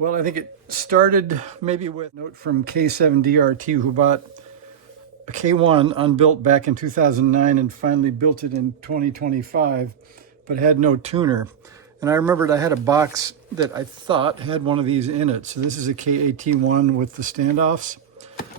Well, I think it started maybe with a note from K7DRT, who bought a K1 unbuilt back in 2009 and finally built it in 2025, but had no tuner. And I remembered I had a box that I thought had one of these in it. So this is a KAT1 with the standoffs.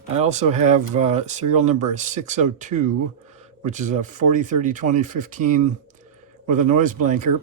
I also have serial number 602, which is a 4030-2015 with a noise blanker,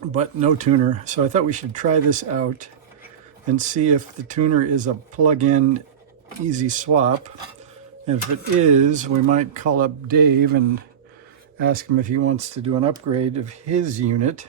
but no tuner. So I thought we should try this out and see if the tuner is a plug-in easy swap. And if it is, we might call up Dave and ask him if he wants to do an upgrade of his unit,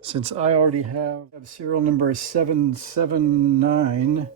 since I already have serial number 779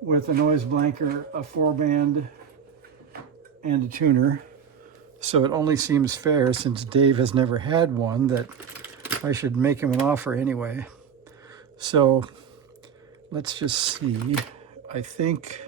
with a noise blanker, a 4-band, and a tuner. So it only seems fair, since Dave has never had one, that I should make him an offer anyway. So let's just see. I think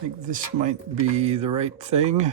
this might be the right thing.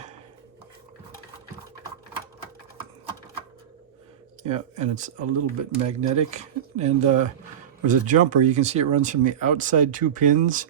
Yeah, and it's a little bit magnetic. And there's a jumper. You can see it runs from the outside 2 pins.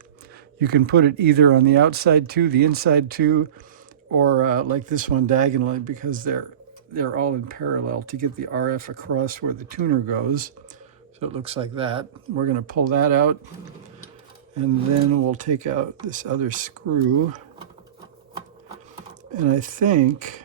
You can put it either on the outside 2, the inside 2, or like this one diagonally, because they're all in parallel to get the RF across where the tuner goes. So it looks like that. We're going to pull that out, and then we'll take out this other screw. And I think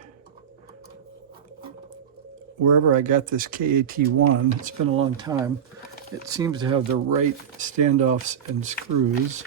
wherever I got this KAT1, it's been a long time, it seems to have the right standoffs and screws.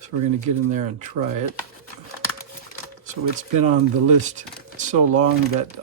So we're going to get in there and try it. So it's been on the list so long that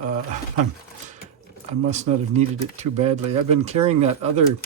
I must not have needed it too badly. I've been carrying that other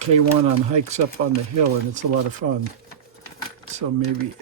K1 on hikes up on the hill, and it's a lot of fun. So maybe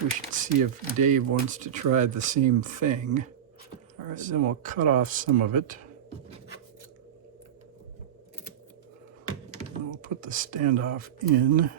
we should see if Dave wants to try the same thing. All right, then we'll cut off some of it. And we'll put the standoff in.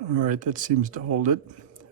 All right, that seems to hold it,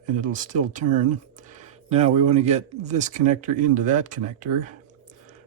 and it'll still turn. Now we want to get this connector into that connector.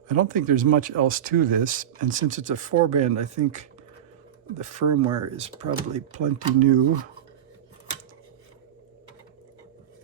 I don't think there's much else to this, and since it's a 4-band, I think the firmware is probably plenty new.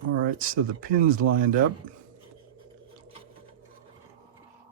All right, so the pins lined up.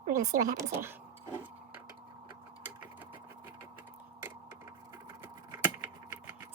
We're going to see what happens here.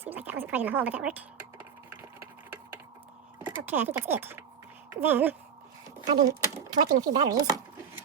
Seems like that wasn't quite in the hole, but that worked. Okay, I think that's it. Then, I've been collecting a few batteries,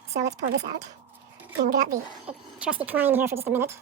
so let's pull this out. And we'll get out the trusty Klein here for just a minute.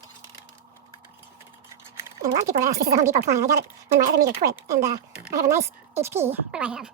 And a lot of people ask, this is a Home Depot Klein. I got it when my other meter quit, and I have a nice HP. What do I have?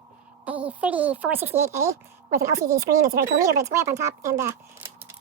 A 3468A with an LCD screen. It's a very cool meter, but it's way up on top, and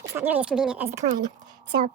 it's not nearly as convenient as the Klein. So,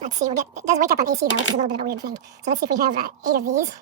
let's see. It does wake up on AC, though, which is a little bit of a weird thing. So let's see if we have 8 of these.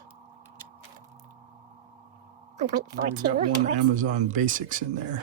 1.42. We've got one Amazon Basics in there.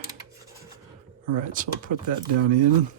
All right, so we'll put that down in.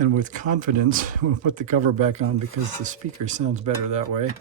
And with confidence, we'll put the cover back on because the speaker sounds better that way.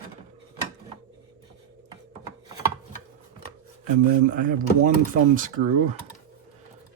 And then I have one thumb screw.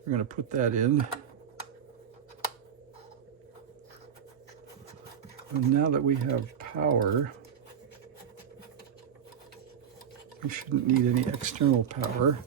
We're going to put that in. And now that we have power, we shouldn't need any external power.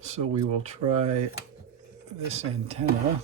So we will try this antenna.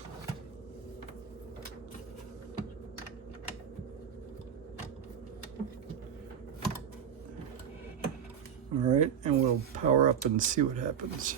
All right, and we'll power up and see what happens.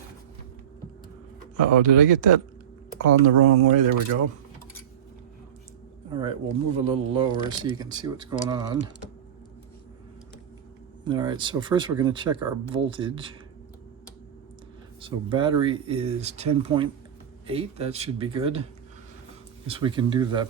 Uh-oh, did I get that on the wrong way? There we go. All right, we'll move a little lower so you can see what's going on. All right, so first we're going to check our voltage. So battery is 10.8. That should be good. Guess we can do the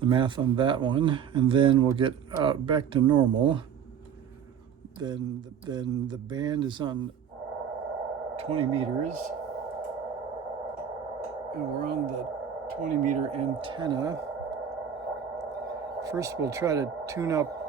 math on that one, and then we'll get back to normal. Then the band is on 20 meters, and we're on the 20 meter antenna. First we'll try to tune up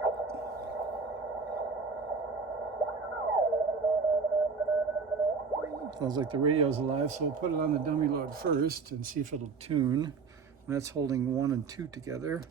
Sounds like the radio's alive, so we'll put it on the dummy load first and see if it'll tune. And that's holding 1 and 2 together.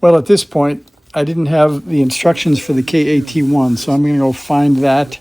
Well, at this point, I didn't have the instructions for the KAT1, so I'm going to go find that,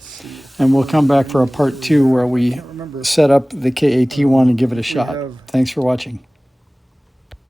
and we'll come back for a part 2 where we set up the KAT1 and give it a shot. Thanks for watching.